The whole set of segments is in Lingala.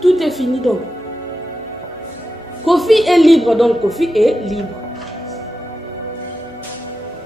Tout est fini donc. Kofi est libre, donc Kofi est libre.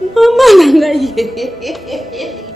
Maman Nangaye.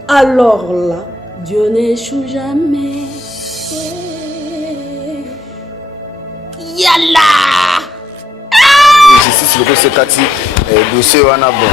Alors là, Dieu n'échoue jamais. Yalla! Justice loko se kati dossier wana bon.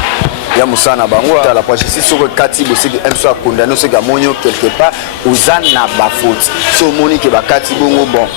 Ya musana bango à la justice sur kati dossier que M soit condamné ce gamonyo quelque part aux an na ba faute. So Monique ba kati bongo bon.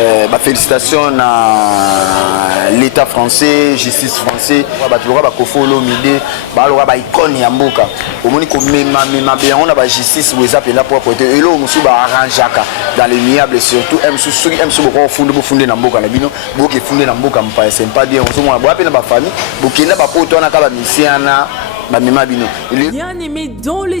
Félicitations à l'État français, justice français, ba kofolo mide, ba icône ya mboka. Omoni ko mema bien on a ba justice où ezap là pour porter elo musu ba arrangeaka dans le miable surtout M ko fondé na mboka na bino, boke fondé na mboka mpa c'est pas bien on so mo ba pe na ba famille, bokenda ba poto na ka ba misiana ba mema bino. Bien aimé dans le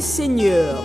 Seigneur.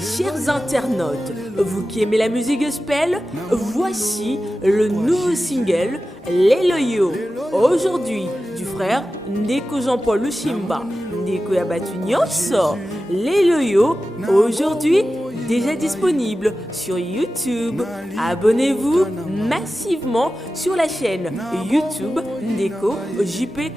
Chers internautes, vous qui aimez la musique gospel, voici le nouveau single Les Loyaux. Aujourd'hui, du frère Ndeko Jean-Paul Lushimba, Ndeko Yabatu Nyonso. Les Loyaux, aujourd'hui déjà disponible sur YouTube. Abonnez-vous massivement sur la chaîne YouTube Ndeko JP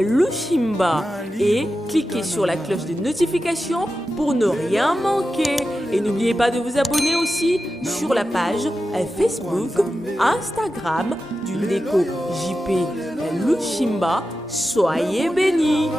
Lushimba et cliquez sur la cloche de notification pour ne rien manquer. Et n'oubliez pas de vous abonner aussi sur la page Facebook, Instagram du Ndeko JP Lushimba. Soyez bénis.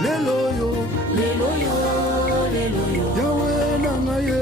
Les loyaux, les loyaux, les loyaux. Yahweh Nangaye.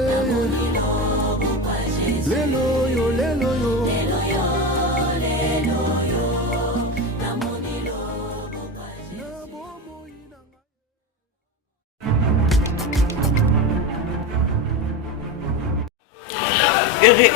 Les loyaux, les loyaux. Les loyaux, les loyaux.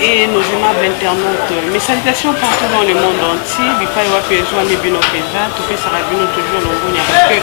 Et nos aimables internautes, mes salutations partout dans le monde entier. Bipaïwa Pezwa, Mebino Peza, Topé Sarabino, toujours Longonia. Parce que,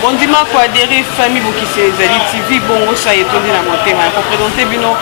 bon, dis-moi quoi, adhérer, famille, vous qui c'est Zali TV, bon, ça y est, tourné la montée. Pour présenter Bino,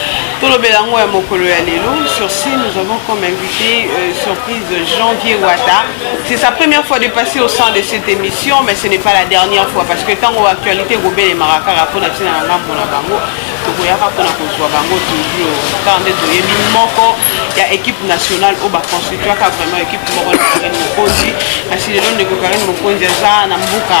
Tolo Belango et Mokolo Alelo. Sur ce, nous avons comme invité, surprise, Janvier Wata. C'est sa première fois de passer au sein de cette émission, mais ce n'est pas la dernière fois. Parce que tant qu'en actualité, Robert et Marakara, pour la petite Bango, tokoyaka mpona kozwa bango toujours car nde toyebi moko ya équipe nationale oyo baconstituaka vraiment équipe moko na Karine Mokonzi kasi lelo ndeko Karine Mokonzi aza na mbuka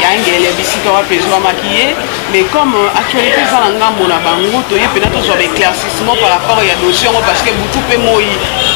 ya ngele bisika wapezwamaki ye mais comme actualité eza na ngambo na bango toye mpena tozwa baéclaircissement par rapport ya dossier yango parce que butu mpe moi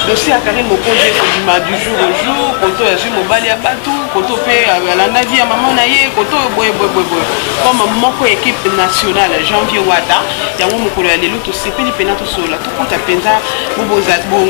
dossier ya Karine Mokonzi ekobima du jour au jour koto yazwi mobali ya bato koto mpe alanda vie ya mama na ye koto boyeboyeboye comme moko équipe nationale Janvier Wata yango mokolo ya lelo tosepeli mpena tosola tokota mpenza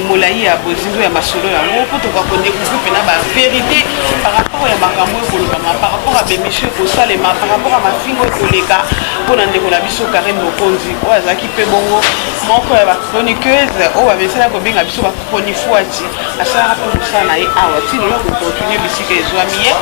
molai ya bozindo ya masolo yango mpo tokakondécouvrir mpena bavérité par rapport ya makambo ekolobama par rapport ya bemission ekosalema par rapport ya mafingo ekoleka mpona ndeko na biso Karine Mokonzi oyo azalaki mpe bongo moko ya bachroniqueuse oyo bamesala kobenga biso bachronifuati asalaka mpe mosala na ye awa ti lelo kocontinue bisika ezwami ye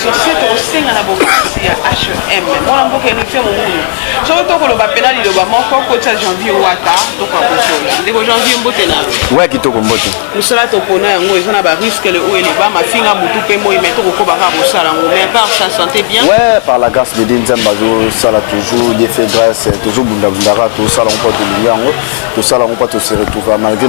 sur ce tokosenga na bokasi ya HM mwana mboka enute momunu soki tokoloba mpena liloba moko kotya Janvier Wata tokokosola ndeko Janvier mbote na ouais kitoko mbote mosala topona yango eza na bariske le oyo eleba mafinga butu mpe moi me tokokobaka kosala yango mais par ça santé bien ouais par la grâce de Dieu nzambe azosala toujours Dieu fait grâce toujours bundabundaka tosala ngo mpo tolingi yango tosala ngo mpo tose retrouve malgré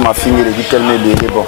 mafinga elebi tellement ebele bon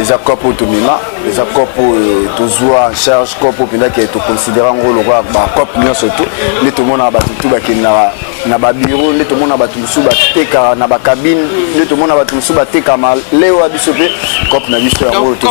eza kopo tomema eza kopo tozwa en charge kopo mpena ke toconsidéra ngo lokwa bakope nyonso to nde tomona bato tu bakendaka na babiro nde tomona bato mosusu bateka na bakabine nde tomona bato mosusu bateka maleo ya biso mpe kope na biso yango te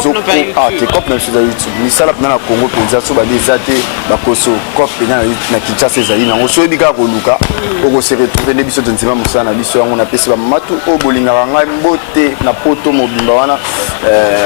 kope na biso eza youtube misala mpena na congo mpenza so babi eza te bakoso kope mpena na kinshasa ezali nango so oyebi kaka koluka okose retrouve nde biso tonzima mosala na biso yango napesi bamamatu oyo bolingaka ngai mbote na poto mobimba wana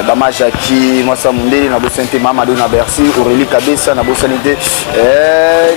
bama jaki mwasa mondele na bosani te mamado na bercy aurélie kabesa na bosani te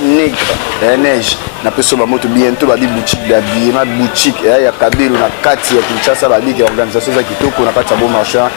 nègre neige napesi bamoto bientôt babi boutique d'habillement boutique ya kabelo na kati ya kinshasa babiki organisation eza kitoko na kati ya bon marchand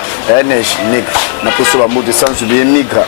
neige nègre napesi bamoto sans oublier migre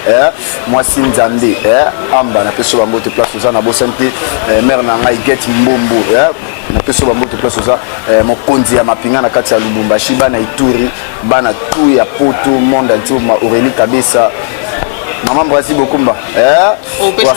mwasi nzambe amba napesi bamoto place oza na bosani te mare na ngai get mbombo napesi bamoto place oza mokonzi ya mapinga na kati ya lubumbashi bana ituri bana tu ya poto monde entier Aurélie Kabesa maman Brasi Bokumba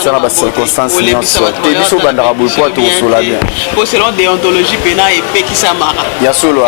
ça na ba circonstances nyonso te biso bandaka boy po to sola bien pour selon déontologie pena et pe qui ça mara ya solo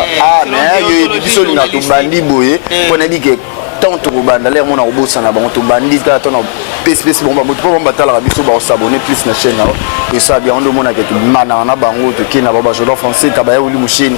mais yo biso linga to bandi boye pona dike tant to banda l'air mona obosa na bango to bandi ta to na pespesi bomba moto po bomba tala biso ba s'abonner plus na chaîne et ça bien on demande que to mana na bango to kina ba joueur français kabaya oli mushini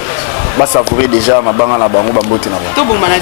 ba savourer déjà mabanga na bango ba mbote na bango to bomba na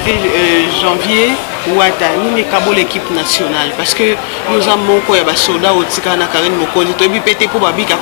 janvier Ouata, nous sommes l'équipe nationale parce que nous avons des soldats qui sont en Karine Mokondi. Nous avons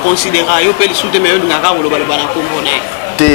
considéré que les soldats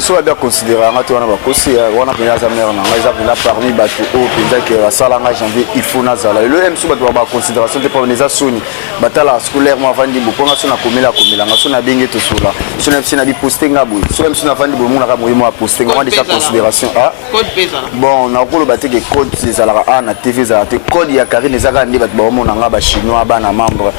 so bien considéré ngati wana bakosi wana pena za mère na ngaiza pena parmi batu o pena que la sala nga janvier il faut nazala le M so batu ba considération te pas neza soni batala scolairement vandi bokonga so na komela nga so na benge to sola so na bi poster nga boy so M so na vandi bo mona ka moyemo a poster nga déjà considération code pesa bon na ko lo bateke code zala na TV za te code ya Karine ezaka ndi batu ba mona nga ba chinois ba na membre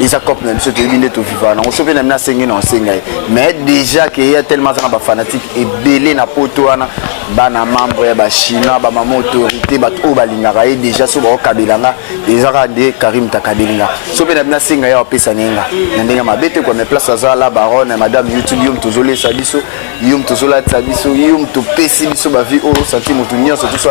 isa cop na biso te binde to vivana on so pe na sengi na sengai mais déjà que il y a tellement ça ba fanatique et belé na poto wana bana membre ya ba chinois ba mama autorité ba to balingaka et déjà so ba kabelanga ezaka de Karim Takabelinga so pe na bina singa ya pesa nenga na ndenga mabete kwa me place za la baronne madame YouTube yum tozole sabiso yum tozola sabiso yum to pesi biso ba vie o senti mutu nyonso to so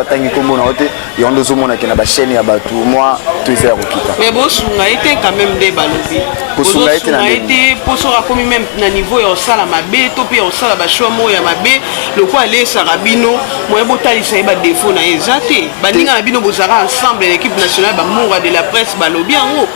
atangi kombo na hote yondo zo mona ke na ba chaîne ya batu moi to eza kokita mais bon sunga été quand même des balobi sunga été na été pour so rakomi même na niveau ya sala mabe to pe ya sala ba choix ya mabe le quoi aller sarabino moyen botalisa ba défaut na ezate baninga na bino bozara ensemble l'équipe nationale ba moura de la presse balobi en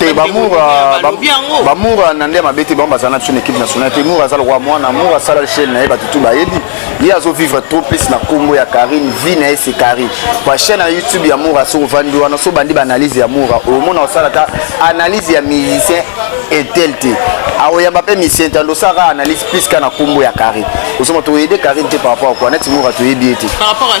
te bamoura na nde mabete bango bazana biso na équipe nationale te moura azala roi mwana moura asala chaîne na ye bato tu bayebi ye azovivre trop plus na kombo ya Karine vie na ye c'est Karine kwa chaîne na YouTube ya moura so ovandi wana so bandi baanalyse ya moura omona osala ta analyse ya musicien etel te aoyamba mpe musicien tando osaka analyse plus ka na kombo ya Karine osoma toyede Karine te par rapport à quoi neti moura toyebi ye te par rapport à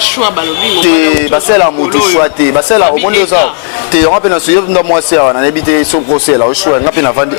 choix balobi te basala moto choix te basala omonde oza te on rappelle na soyo ndo moi c'est na ebité so procès là au choix ngapi na vandi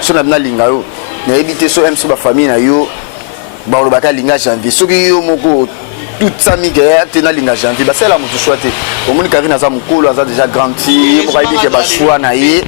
so na linga yo na ebité so M so ba famille na yo ba lo baka linga janvier soki yo moko toute sa migue te na linga janvier ba c'est la moto choix te au monde Karine za mukolo aza déjà grand fille mo ka yebi ke ba choix na ye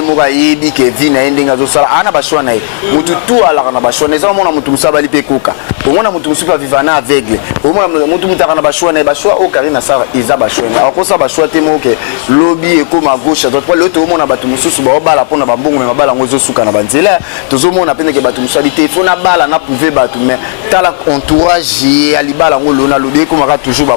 mo ka yebi ke vie na ndinga zo sala ana ba choix na ye mutu tout ala na ba choix na za mona mutu musabali pe koka au mona mutu musupa vivana aveugle au mona mutu mutaka na ba choix na ba choix o Karine sa iza ba choix na ko sa ba choix te mo ke lobby e comme à gauche à droite pour l'autre mona batu mususu ba bala pona ba bongo na bala ngozo suka na banzela tozo mona pende ke batu musabi te faut na bala na pouver batu mais tala entourage ali bala ngolo na lobby comme aka toujours ba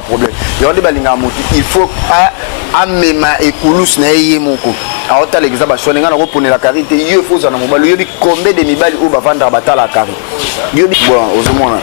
problème yo de balinga mutu il faut amema ekulus na ye moko aota l'exemple ba choix nga na ko ponela Karine te yo faut za na mobali yo bi combien de mibali o ba vanda batala Karine yo bi bon ozomona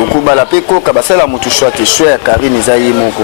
okubala pe koka basala mutu choix te choix ya Karine za ye moko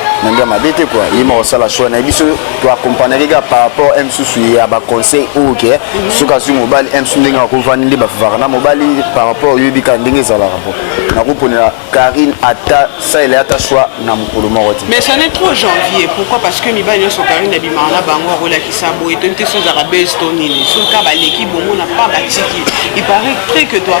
nanga mabete quoi il m'a osala choix na biso to accompagner ga par rapport M susu ya ba conseil OK suka su mobile M su ndinga ko vanili ba farana mobile par rapport yo bi ka ndinga za la rapport na ko ponela Karine ata ça il ata choix na mukolo moroti mais ça n'est trop janvier pourquoi parce que mibali yo so Karine na bimana bango rola kisabo et tonte so za rabeuse tonini so ka ba l'équipe bongo na pas batiki il paraît très que doit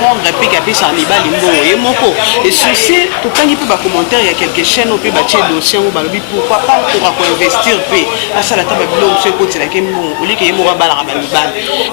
prendre puis ka pesa mibali mbo et moko et ceci to kangi pe ba commentaire il y a quelques chaînes au pe ba tie dossier balobi pourquoi pas pour investir pe asala ta ba bilo se côté la kembo oli ke mo ba la ba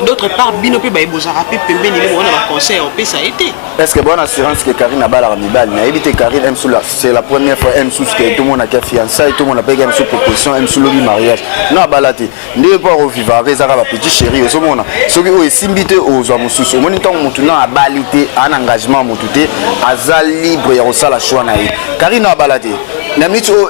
d'autre part bino pe ba ebozara pe pembe ni mo na ba conseil au pe ça a été est-ce que bonne assurance que Karine na bala mibal na éviter Karine M sous c'est la première fois M sous que tout le monde a fiançailles tout le monde a payé M sous proposition M sous le mariage non balati ne pas revivre ezaka ba petit chéri osomona soki o esimbite ozwa mususu omoni ntango mutu na abalite un engagement mutu te azal libre ya osala choix na ye Karine na balati na minute o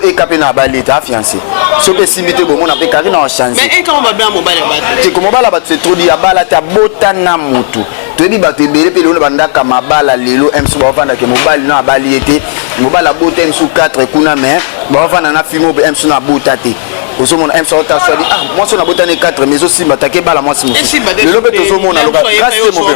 ekapé na balite a fiancé soki esimbite bomona pe Karine na changer mais et comment va bien mobile ba te comment bala ba se trop di abalata botana mutu toyebi bato ebele mpe lelo bandaka mabala lelo msu bavandaka mobali na abali ete mobali abota msu 4 kuna mais bavanda na filme obe msu na abota te ozomona msu aotaswadi mwasi na abotani 4 mais osimba take bala mwasi mosusu lelo mpe tozomona loka grâce te mobe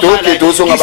toke tozonga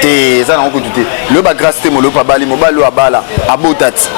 te eza nango kutu te lelo ba grâce te molelo abali mobali oyo abala abota ti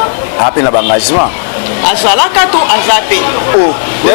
ape na baengagement azalaka to azate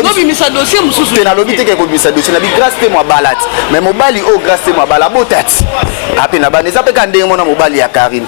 no bimisa dossier mususu te na lobi te ke ko bimisa dossier na bi grâce te mo balati mais mobali o grâce te mo bala botati ape na bana zape ka ndenge mona mobali ya Karine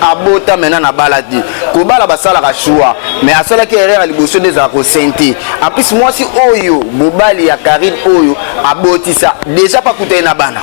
abota maintenant na balati ko bala basala ka choix mais asala ki erreur liboso des ko senti en plus moi si oyo mobali ya Karine oyo abotisa déjà pas kuta na bana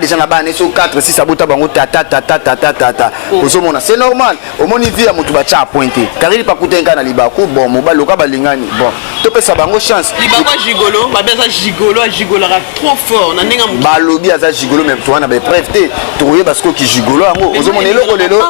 déjà na bana so 4 6 abota bango tata osomona c'est normal au moni vie ya mutu ba cha pointer Karine pas kuta na libako bon mobali loka balingani bon to pesa bango chance libako gigolo babeza gigolo ra trop fort na ninga mutu balobi aza gigolo même toi na ba preuve te trouver parce que ki gigolo ango osomona eloko lelo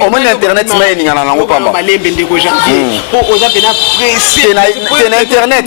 au moins internet ma ningana nango pamba malembe ndeko janvier po oza pena pressé te internet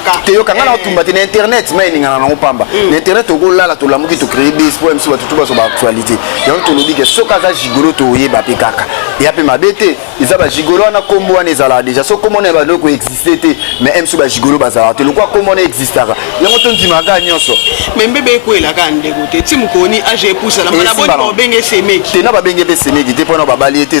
te yo kanga na tumba te internet ma ningana nango pamba internet okolala to lamuki to créer base pour mso batutu baso ba actualité yango to lobi ke soka za gigolo to yeba pe kaka ya pe mabete isa ba gigolo na kombo wana ezala déjà so comment na ba loko exister te mais mso ba gigolo bazala te lokwa comment na existaka yango to ndimaka nyonso mais mbebe ekwela ka ndeko te timukoni age pousa la mala boni ba benge semeki te na ba benge pe semeki te pona ba bali te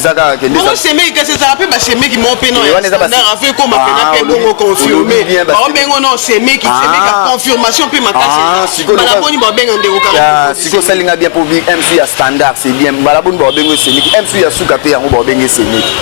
zaka ke ndisa ko semeki ka ça pe ba semeki mo pe no ya standard a fait comme apena pe bongo confirmer ba bengo no semeki ka confirmation pe makasi mala boni ba benga ndeko ka siko salinga bien pour big MC ya standard c'est bien mala boni ba bengo semeki MC ya suka pe yango ba benge semeki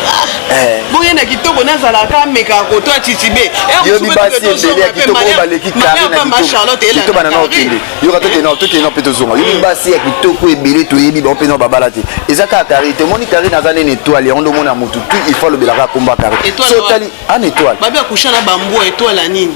boye na kitoko nazala ka meka ko to titibe yo bi basi ebele ya kitoko baleki Karine na kitoko to bana na okende yo ka to ke no pe to zonga yo bi basi ya kitoko ebele to yebi ba pe no babala te ezaka Karine te moni Karine azana une étoile on demande à mutu tout il faut le belaka combat Karine totali en étoile babia kushana bambo étoile anini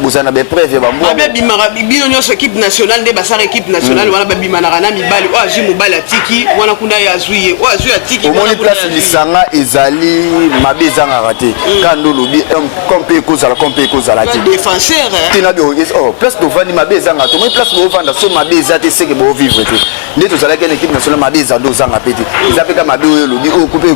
bozana be preuve bambo babia bimara bibino nyoso équipe nationale nde basara équipe nationale wana babimana na mibali o azu mobali atiki wana kuna ya azuye o azu atiki wana place lisanga ezali mabe zanga raté quand lobi compé kozala ti défenseur tina bio place do vandi mabe zanga to moi place do vanda so mabe zate seke bo vivre te nde to zala ke équipe nationale mabe za do zanga peti izapeka mabe oyo lobi o couper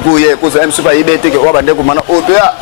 ko ye ko za msupa yebete ke wa bande ko mana o to ya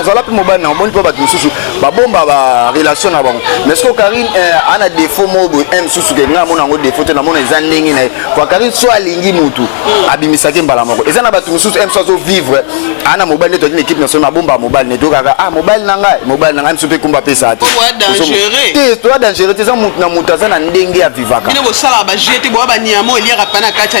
zala pe mobali na moni po batu susu ba bomba ba relation na bango mais ce que Karine ana défaut mobo msusu ke nga mona ngo défaut te na mona ezandenge na kwa Karine so alingi mutu abimisake mbala moko ezana batu mususu msusu vivre ana mobali to une équipe nationale bomba mobali ne to kaka mobali nanga msupe kumba pesa ate dangereux to dangereux te za mutu na mutu azana ndenge ya vivaka bino bo sala ba jeter bo ba niamo eliaka pana kacha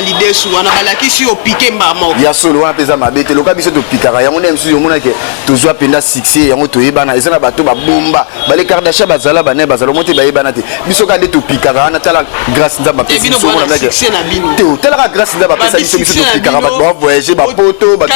lidesu wana balakisi o piquer mbamo ya solo wana pesa mabete loka biso to pikaka yango ne msusu mona ke tozwa penda succès yango to yebana ezana bato ba bomba bale Kardashian bazala bane bazala mote ba yebana te biso ka de to pikaka wana tala grâce nzamba pesa biso mona na succès na bino te tala grâce nzamba pesa biso to pikaka ba voyager ba poto ba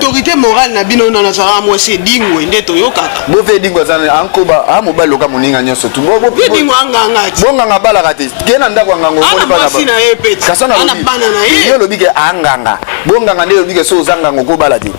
autorité morale na bino na nazara moi c'est dingwe nde to yokaka bo ve dingwe zana ankoba mobali loka moninga nyonso tu bo dingwe anganga ti bonga ngabala kate kena ndako ngango moni pa na epeti kasana bana na ye yo lobike anganga bonga ngande lobike so zanga ngoko bala ti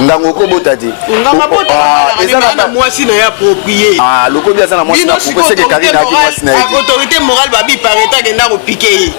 ngango ko bota ti ngamba bota ezana na mwasi na ya approprié loko bia sana mwasi na pour que Karine a mwasi na autorité morale ba bi pareta ke ndako piquer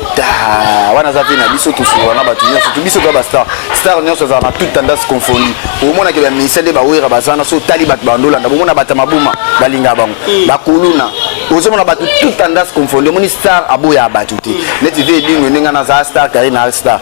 wana za pena biso to sur wana batu nyonso to biso to ba star nyonso za na toute tendance confondue au mona ke ba ministère ba wera bazana so tali bat bandola ndabo mona bata mabuma balinga bango bakuluna ozomona batu toute tendance confondue moni star aboya batu te neti ve dingwe ninga na za star Karine na star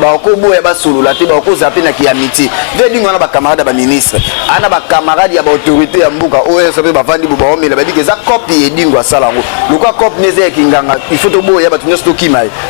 bakoboya basolola te bakozape na kiamitié vedingo wana bacamarade ya baministre ana bacamarade ya baautorité ya mbuka oyo sope bavandi bo baomela babiki eza cope edingo asala yango lokwa cope neza ya kinganga il faut toboya bato nyonso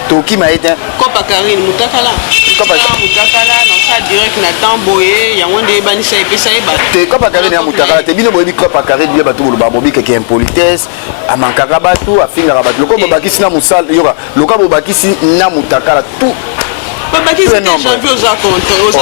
tokima ye te cope Karine mutakala na sa direct na temps boye yango nde ebanisa epesa ye bato te cope Karine ya mutakala te bino boyebi cope Karine bie bato boloba bobike ke impolitesse amankaka bato afingaka bato lokwa bobakisi na mosala yoka lokwa bobakisi na mutakala tout babaki janvier oza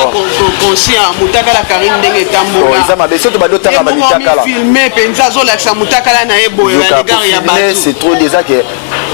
conscient mutakala Karine ndenge tambola eza mabe soto badotanga bamitakala filmer penza azolakisa mutakala na ye boye ya ligare ya bato c'est trop déjà que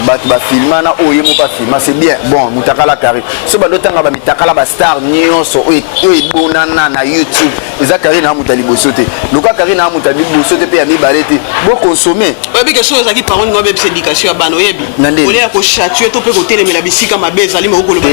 bato bafilma na oyo mo bafilma c'est bien bon mutakala Karine so badotanga bamitakala bastar nyonso oyo ebonana na YouTube eza Karine na mutali liboso te loka Karine na mutali liboso te pe ya mibale te bo consommer oyebi ke so ezaki parole ngo bebisa éducation ya bana oyebi olia ko chatue to pe ko telemela bisika mabe ezali mokolo ba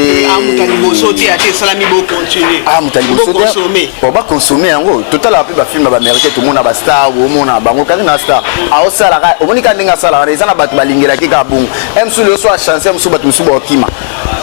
liboso te ate salami bo continuer mutali liboso te ba consommer yango total pe ba film ba américain to mona ba star bo mona bango Karine na star ao sala ka omoni ka ndinga sala eza na bato balingela ki ka bungu msu le so a chance msu bato msu ba okima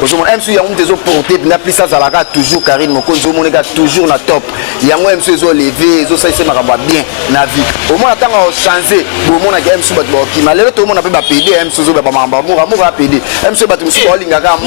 ozomona MC yango tezo porter na plus ça zalaka toujours Karine Mokonzi omoneka toujours na top yango MC ezo lever ezo saise makamba bien na vie omona tanga o changer bomona ke MC bato ba kima lelo to mona pe ba PD MC ezo ba mamba mura PD MC bato musu ba lingaka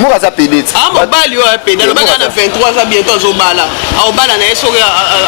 mura za PD mobali oyo apeda lobaka na 23 ans bientôt azobala aobala na ye soki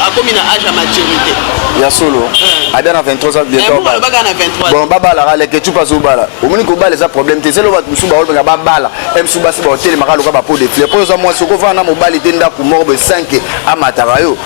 akomi na âge ya maturité ya solo abia na 23 ans bientôt lobaka na 23 bon babala leke tu pas obala omoni ko bala eza problème te selo bato musu ba olbenga babala MC basi ba hotel makalo ka ba pot de fleurs pour ça moi soko vana mobali te ndako morbe 5 amataka yo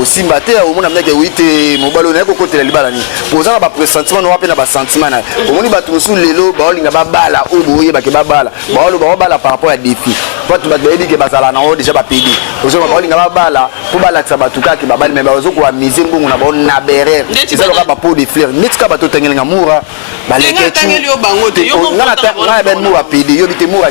osimba te omona mneke 8 mobali na ko kotela libala ni poza ba pressentiment no wape na ba sentiment na omoni bato musu lelo ba olinga babala oboye ba ke babala ba olo ba bala par rapport à défi bato bato ebi ke bazala na o déjà ba pedi ozoma ba olinga babala po bala tsa bato ka ke babali me ba ozo ko amize mbungu na ba na berer eza loka ba pot de fleurs netka bato tengelinga mura ba leke tu ngana ben mura pedi yo bite mura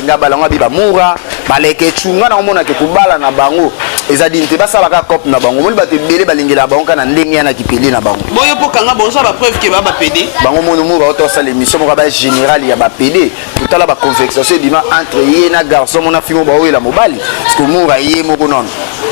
ngabala ngabi ba mura ba leke tu ngana omona ke kubala na bango eza dinte basala ka cop na bango moni bato ebele balingela bango kana ndenge yana kipeli na bango boyo po kanga bonso ba preuve ke ba pedi bango mono mura auto sala émission mo ba général ya ba pedi totala ba conversation dima entre ye na garçon mona fimo ba wela mobali parce que mura ye moko non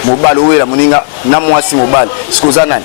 mobali wela moninga na mwasi mobali sikoza nani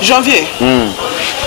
janvier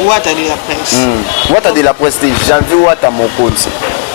wata de la presse wata de la presse janvier wata mokonzi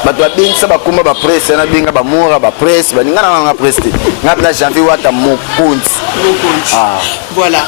bato babengisa bakoma ba presse na benga ba mura ba presse baningana na presse ngapna janvier wata mokonzi voilà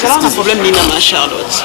ça a un problème ni na ma Charlotte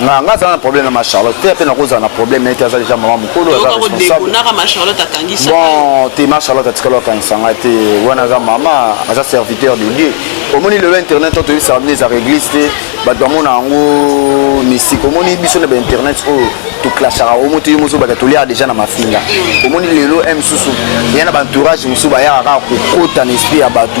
nga za na problème na ma Charlotte te pe na koza na problème mais ça déjà maman mukolo za responsable na ma Charlotte atangisa bon te ma Charlotte atikalo kansanga te wana za mama aza serviteur de Dieu omoni le internet to ça amener à réglisse te bato mona ngo misiko omoni biso na internet o to clashara omoto yomozo ba to lia déjà na mafinga omoni lelo msusu yana ba entourage musu ba ya ka kokota na esprit ya bato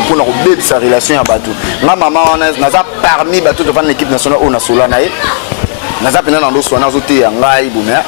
pona ko bebisa relation ya bato nga mama wana naza parmi bato de fan équipe nationale o na solana e naza pena na ndo swana zote ya ngai bumea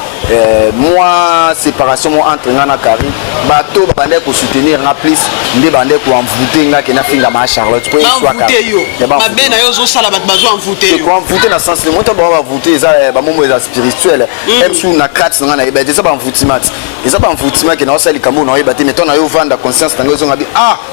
moi séparation mo entre nga na Karine bato bande ko soutenir nga plus nde bande ko envoûter nga ke na finga ma Charlotte pour soit ka ba bena yo zo sala bato bazo envoûter ko envoûter na sens le monto ba envoûter ça ba momo eza spirituel même sous na carte nga na ba déjà ba envoûtement eza ba envoûtement ke na osali kambo na yeba te meton na yo vanda conscience tango zo ngabi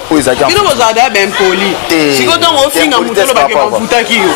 o eza ka bino bozada ben poli siko donc o finga mutolo ba ke envoûter ki yo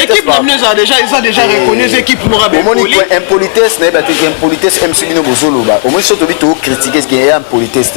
équipe na déjà ils ont déjà reconnu équipe mora ben poli impolitesse na yeba te impolitesse MC bino bozolo ba au moins surtout bito critiquer ce qui est impolitesse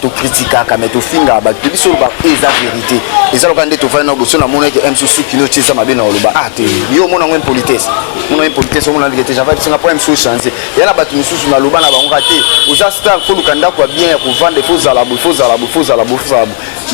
to critica mais to finga ba to biso ba eza vérité eza lokande to fana boso na mona ke MC Sukino tisa mabena oloba te yo mona ngwe impolitesse mona ngete java biso na po MC changer yana batu misusu na loba na bango te oza star ko lukanda kwa bien ko vendre faux à la bouffe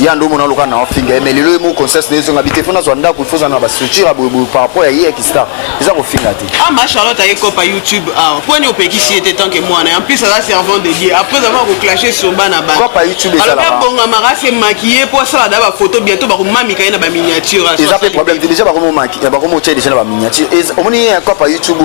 ya ndo mona lokana na finga mais lelo mo concert nezo ngabite fona zo ndako faux na ba structure par rapport à hier qui star eza ko finga te ma Charlotte aye kopa YouTube pour ni opekisi était tant que moi en plus ça servant de Dieu après avoir clasher sur bana Quoi YouTube ça là. Alors bon amara c'est maquillé pour ça la photo bientôt ba mami kaina ba miniature ça. Ils appellent problème déjà ba comme maquillé ba comme déjà ba miniature. On est quoi par YouTube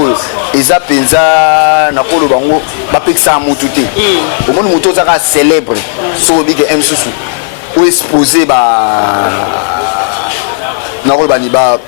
ils appellent ça na kolo bango ba peksa mutu te. Au monde mutu ça célèbre so big MC ou exposer ba na ko ba ni ba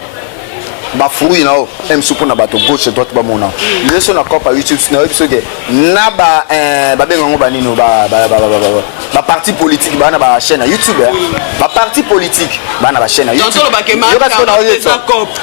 fruit na MC pour na bato gauche droite ba mona les sur na copa YouTube na biso ke na ba benga ngo ba nino ba parti politique ba na ba chaîne YouTube ba parti politique ba na ba chaîne YouTube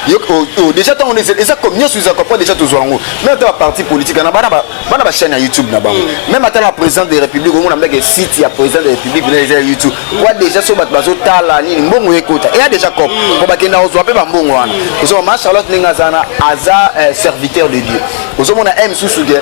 yo déjà tant on est comme nous sur copa déjà tous wango même ta parti politique na ba na chaîne YouTube na ba même ata la président de la République au monde na site ya président de la République na YouTube quoi déjà so bato bazo tala nini mbongo ekota et a déjà cop pour ba kenda ozo pe ba mbongo wana ozo Charlotte Ningazana aza serviteur de Dieu. Vous avez un sous-sujet.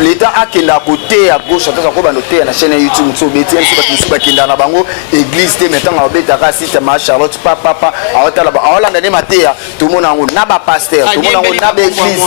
L'État a qui est à côté, à gauche, à droite, à la chaîne YouTube, sur BTM, sur qui est dans la bango, église, maintenant, à Bétara, site, ma Charlotte, papa, à Otalaba, à Hollande, à Matéa, tout le monde a un naba pasteur, tout le monde a un église.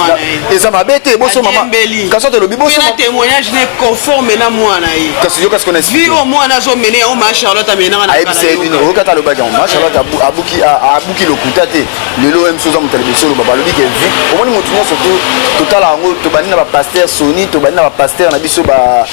Et ça m'a bêté, bon, ce maman. Quand ça te le bibo, c'est un témoignage n'est conforme à moi. Qu'est-ce qu'on explique? Vive au moins, on a mené au ma Charlotte, à Ménard, à c'est une roquette à le bagan. Ma Charlotte, à Bouki le Koutate, le LOM sous un dossier le baba lobi que vu au moins mon tournoi surtout total en to bani na ba pasteur Sony to bani na ba pasteur na biso ba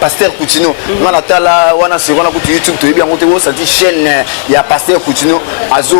pasteur Coutinho ngana tala wana se wana ku YouTube to yebi ngote wo senti chaîne ya pasteur Coutinho azo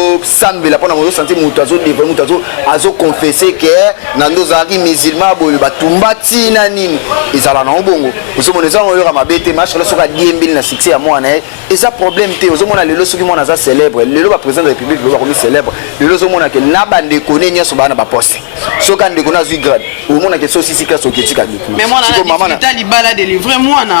sambela pona mo senti mutu azo dévoiler mutu azo confesser que nando zaki musulman boyo batumbati na nini ezala na obongo ozomoneza ngo yoka mabete match la soka diembili na succès ya mwana eza problème te ozomona lelo soki mwana za célèbre lelo ba président de la république lo ba komi célèbre lelo ozomona ke na bande koné nyoso bana ba poste soka ndeko na zui grade omona ke so sisi classe oketika diku mais moi na difficulté libala délivrer moi na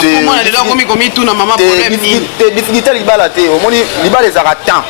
lelo komi tout na maman problème ni difficulté libala te omoni libala ezaka temps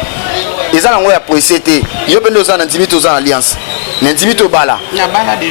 eza nango ya pressé te yo pende oza na ndimito oza na alliance na ndimito bala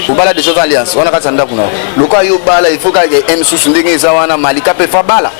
obala déjà oza alliance wana kati ya ndako na lokola yo bala il faut ka m susu ndenge eza wana malika mpe fa bala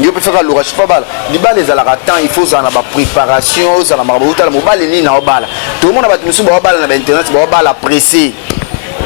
yo mpe faka lorache fa bala libala ezalaka temps il faut ozala na bapréparation ozala makambo otala mobala nini na obala tomona bato mosusu baobala na bainternet baobala pressé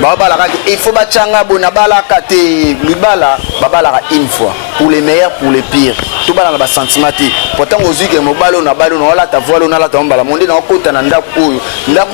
babala kaka il faut bachanga bona balaka te libala babalaka une fois pour les meilleurs pour les pires to bala na ba sentiment te pourtant ozui ke mobalo na balo na wala ta voile na la ta mbala monde na okota na ndako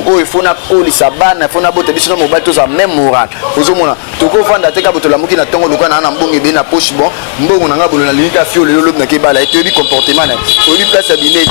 oyo fona kolisa bana fona bota biso na mobile to za même moral ozomona toko vanda te ka boto la muki na tongo luka na mbonge be na poche bon mbongo na ngabolo na limita fio le lob na ke bala et bi comportement na obi place abineli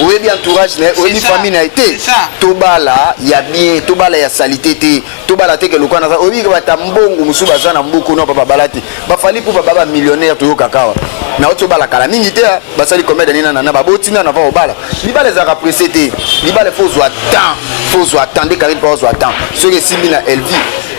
oyebi entourage na oyebi famille na été tobala ya bien tobala ya salité te tobala te ke lokana za oyebi bata mbongo musu baza na mbuku no papa balati bafali pour baba millionnaire to kakawa na otobala kala mingi te basali combien d'années na babotina na va obala libala za apprécier te libala faut zo attendre car il faut zo attendre ce que simbi na elvi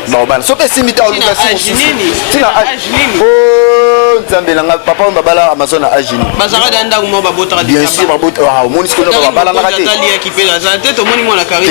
ba obala so que simbi ta oluka tina Zambelanga papa babala Amazon à Agini. Bazara danda ou ba botara bien sûr ba botara au moni skono babala na kate. Tali qui fait la santé to moni mo la carré.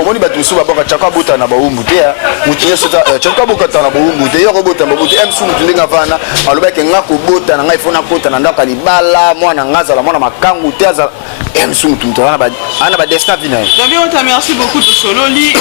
Au moni batu su baba chaka bota na ba umbu te ya. Mutinye sota chaka bota na ba umbu te yo bota ba bota emsu mutinga vana aloba ke ngako bota na ngai fona kota na ndaka libala mwana ngaza la mwana makangu te za emsu mutunta na ba ana ba destin vina. David on te merci beaucoup to solo li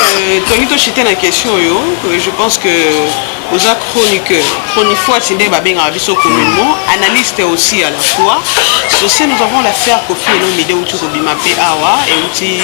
Tonito chité na question yo je pense que aux chroniqueurs fois c'est ba benga biso communément analyste aussi à la fois ceci nous avons l'affaire Kofi Olomide où tu robima awa et outi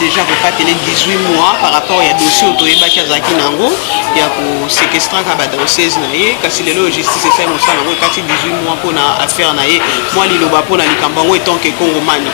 déjà pas télé 18 mois par rapport à dossier otoyeba kiazaki nango ya ko séquestrer ka ba danseuse na ye kasi lelo justice c'est mo sana ngo kati 18 mois pour na affaire na ye moi liloba pour na likambango etant que Congo mani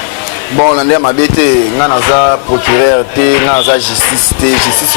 bon on a mabete ngana za procureur te ngana za justice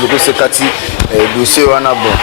le ko se kati dossier wana bon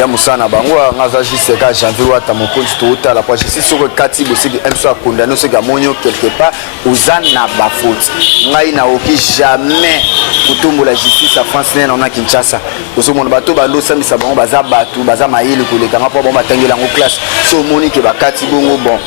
ya musana bango ngaza juste ka janvier wata mokonzi to la justice soko kati bo seki emso a condamné seki amonyo quelque part uzana ba faute ngai na oki jamais kutumbu la justice à France na Kinshasa oso mona bato bando samisa bango baza mayele koleka ngapo bon batangela ngo classe so monique bakati bongo bon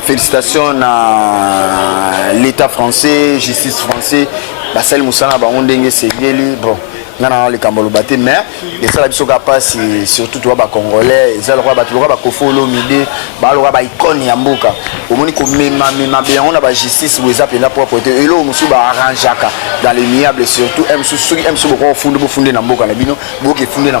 félicitations à l'état français justice français basali musana bango ndenge segeli bon nana les Kambolo baté mais et ça la biso ka passe surtout toi ba congolais ça le roi ba Kofi Olomide ba le roi ba icône ya mboka omoni ko mema bien on a ba justice où ça pena pour porter et là musu ba arrangeaka dans les miables surtout musu ko funde na mboka na bino boke funde na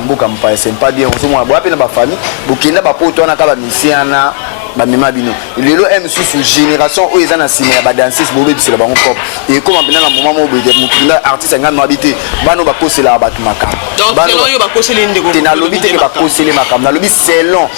mboka mpa c'est pas bien on se mo ba pena ba famille bokenda ba poto na ka ba misiana ba mema bino lelo musu génération o ezana sima ya ba danseuse bobe bisela bango pop et comme bina na moment mo bobe mukunda artiste ngana habité bano ba kosela batu makam donc selon yo ba kosela ndeko na lobi te ba kosela makam na lobi selon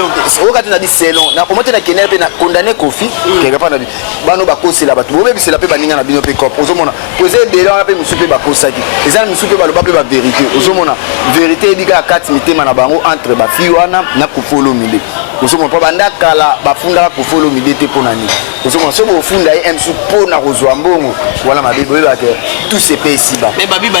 o kati na di selon na komote na kenel pe na condamné Kofi quelque part na bano ba kosela batu bobe bisela pe baninga na bino pe cop ozomona poser de là pe musu pe ba kosaki ezana musu pe ba loba pe ba vérité ozomona vérité diga kati mitema na bango entre ba fiwana na Kofi Olomide ozomona pa banda kala bafunda Kofi Olomide te ponani ozomona so bo funda e emsu pona kozwa mbongo wala mabibo ba que tout se paye ici bas mais babi ba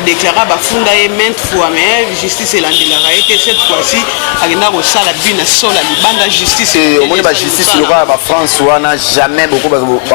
déclara bafunda e maintes fois mais justice elandelaka ete cette fois-ci agenda kosala bina sola libanda justice omoni ba justice loka ba France wana jamais beaucoup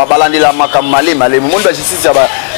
balandela makambo male omoni ba justice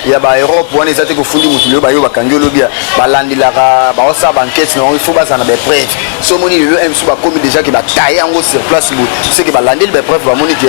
ya ba Europe wana ezate kofundi mutu lelo bayo bakangi olobia balandelaka baosala banquête na il faut bazana ba preuve so omoni lelo emsu bakomi déjà que bataille yango sur place bo c'est que balandeli ba preuve bamoni que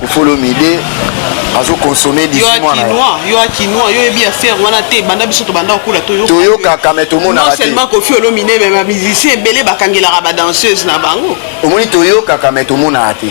Kofi Olomide azo consommer 18 mois yo akinoa yo ebi affaire wana te banda biso to banda okula toyo kaka mais tout monde non seulement Kofi Olomide mais ba musicien belé bakangelaka ba danseuse na bango omoni toyo kaka mais tout monde a raté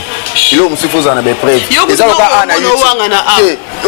ilo musu faut en avoir preuve eza loka ana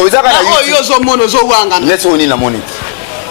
oza kana oyo ozomona ozowanga neti oni na moni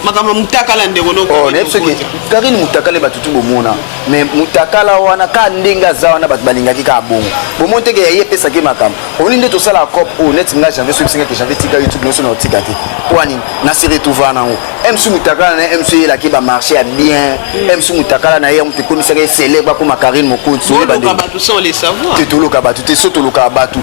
makambo mutakala ndeko oh ne soki Karine mutakala batutu bomona mais mutakala wana ka ndinga za wana batu balingaki ka bongo bomonte ke yaye pesa ke makambo oni nde to sala cop oh net nga j'avais soki singa que j'avais tika YouTube no so na tika te wani na se retrouver na o MC mutakala na MC la ki ba marcher bien MC mutakala na ye on te komisa ke célèbre ko Karine Mokonzi so ba de batu sans les savoir te to loka batu te so to loka batu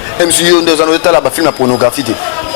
MC yo nde za no tala ba film na pornographie te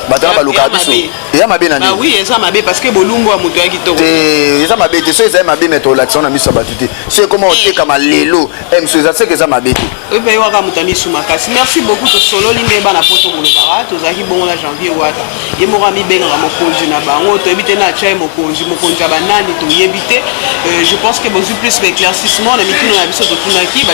batala baloka biso ya mabe na ah oui eza mabe parce que bolungu amuto ya kitoko eza mabe te so eza mabe meto l'action na miso batu te c'est comment oteka malelo MC eza c'est que eza mabe te oui pe waka mutani sumakasi merci beaucoup to solo limbe bana poto kolobara tozaki bongo la janvier wata ye mora mi benga mokonzi na bango to ebite na chai mokonzi abanani to yebite je pense que beaucoup plus d'éclaircissement na mitino na biso to tunaki ba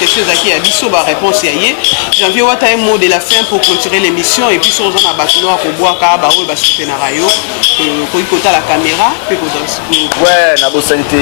question zaki ya biso ba réponse ya ye janvier wata un mot de la fin pour clôturer l'émission et puis sur on a battu no ko boire ba oyo basoutenir yo ko ikota la caméra pe ko danse ouais na bosante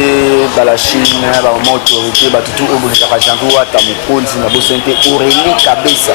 bala Chine ba autorité ba tutu obolika ka jango ata mokonzi na bosante Aurélie Kabesa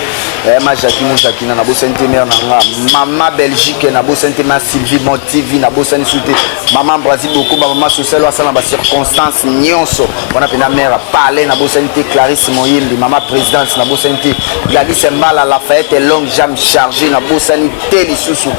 ma Jackie Moujakina na bosante mère nanga mama Belgique na bosante ma Sylvie Montivi na bosante soute maman Brazil beaucoup maman social wa sala ba circonstances nyonso on a pena mère parler na bosante Clarisse Moyimbi maman présidente na bosante Gladys Mbala Lafayette longue jambe chargée na bosante teli susu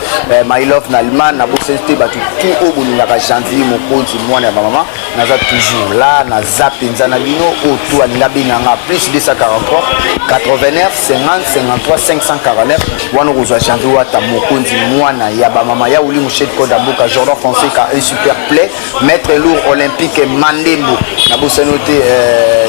my love na Allemagne na bosante batu tout au bout na janvier mokonzi mwana ya maman naza toujours là na zapenza na bino autour alinga binanga plus 243 89 50 53 549 wana kozwa janvier wata mokonzi mwana ya ba mama ya uli mouchet code mboka Jordan Fonseca un super play maître lourd olympique Mandembo na bosanote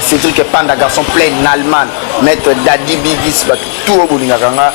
Cédric Panda garçon plein en Allemagne maître Daddy Bigis batu tout au bout ngakanga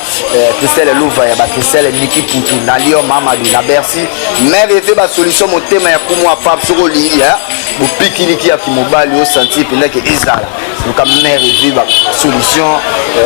Christelle Louva ya ba Christelle Niki Poutou na Lyon Mamadou na Bercy mais rêver ba solution motema ya kumwa pap soko lingi ya bopikiliki ya kimobali au senti pena ke ezala donc mère rêver ba solution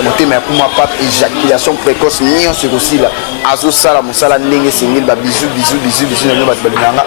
motema ya kumwa pap éjaculation précoce nion sur aussi là azo sala musala ndenge singil ba bisou na ba balinganga.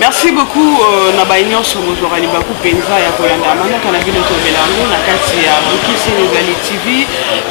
Merci beaucoup Nabaignon sur Mozorali Baku Penza ya Kolanda Amanda Kanabino Tobelango na kati ya Bukisi Nozali TV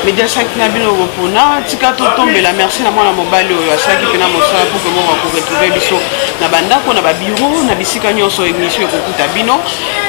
Media Sac Nabino Repona Tika Totombela merci na mwana mobali oyo asaki pena mosala pour que mo va retrouver biso na bandako na ba bureau na bisika nyonso émission ekokuta bino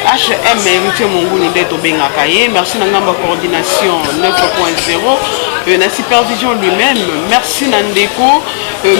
HM héritier Monguni nde tobengaka ye merci na ngamba coordination 9.0 na supervision lui-même merci Nandeko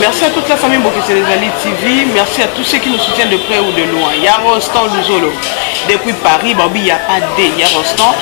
merci à toute la famille Bokisi Nozali TV merci à tous ceux qui nous soutiennent de près ou de loin. Yarostan Luzolo depuis Paris, Bambi il n'y a pas de Yarostan.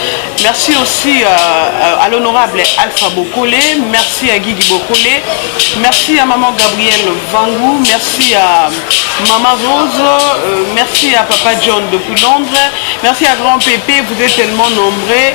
Merci aussi à l'honorable Alpha Bokole, merci à Guigui Bokole, merci à maman Gabrielle Vangou, merci à maman Rose, merci à papa John depuis Londres, merci à grand Pépé, vous êtes tellement nombreux.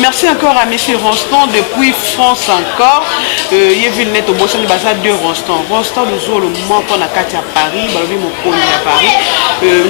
Merci encore à monsieur Ronston depuis France encore. Yévilnet au Boston Bazar de Ronston. Ronston Luzolo, moi pour la carte à Paris. Balobi Mokonzi à Paris.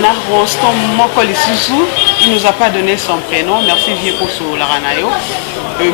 Na Ronston Moko Lisusu, il nous a pas donné son prénom. Merci Vieux Koso Laranayo.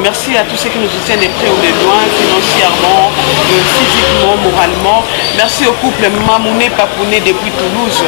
Merci à tous ceux qui nous soutiennent de près ou de loin, financièrement, physiquement, moralement. Merci au couple Mamouné Papouné depuis Toulouse.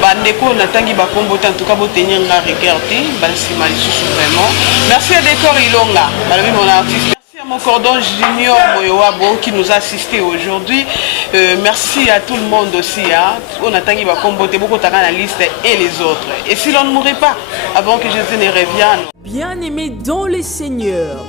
Bandeko Natangi Bakombo, en tout cas, Botenien Regardé, Bansima Lisusu vraiment. Merci à Décor Ilonga, Balobi mon artiste. Mon cordon Junior Moyoabo qui nous a assisté aujourd'hui. Merci à tout le monde aussi. On a tangi comboter beaucoup de la liste et les autres. Et si l'on ne mourrait pas avant que Jésus ne revienne. Bien-aimés dans le Seigneur,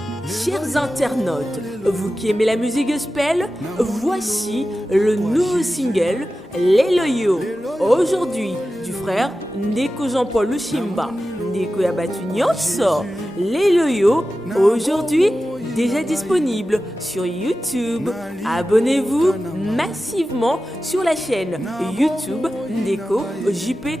chers internautes, vous qui aimez la musique gospel, voici le nouveau single Les Loyaux. Aujourd'hui, du frère Ndeko Jean-Paul Lushimba, Ndeko Yabatu Nyonso. Les Loyaux, aujourd'hui, déjà disponible sur YouTube. Abonnez-vous massivement sur la chaîne YouTube Ndeko JP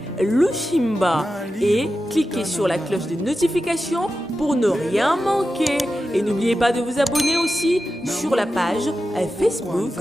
Lushimba et cliquez sur la cloche de notification pour ne rien manquer. Et n'oubliez pas de vous abonner aussi sur la page Facebook,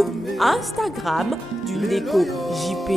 Instagram du Ndeko JP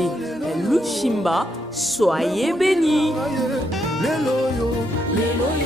Lushimba. Soyez bénis. Les loyaux.